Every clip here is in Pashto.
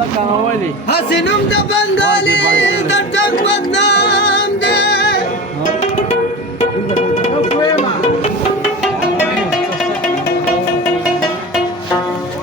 حسنم ده بنغالي ده بدنام ده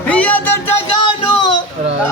هي ده تقانو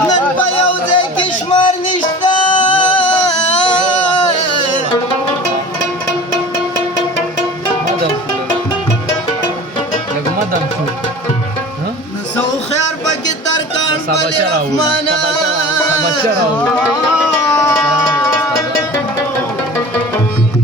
من بيو زي كشمار نشتا نسو خير بقي تركان بلي رحمانا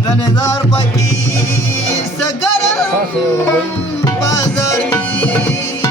دندار بقي سگرم بازار می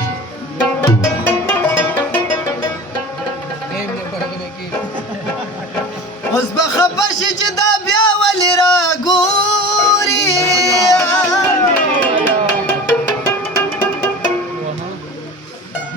اوس بخبر شي چې دا بیا ولې راګوري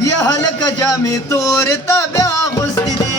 یا هلکه جامې تورې ته بیا اغوستې دي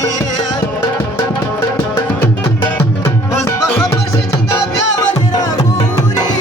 اوس بخبر شي چې دا بیا ولې راګوري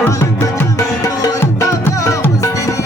هلکه جامې تورې ته بیا اغوستې دي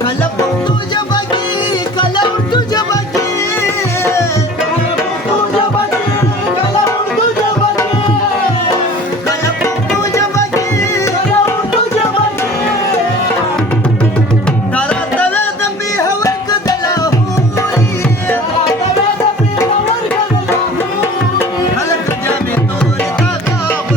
Kalau pun tu je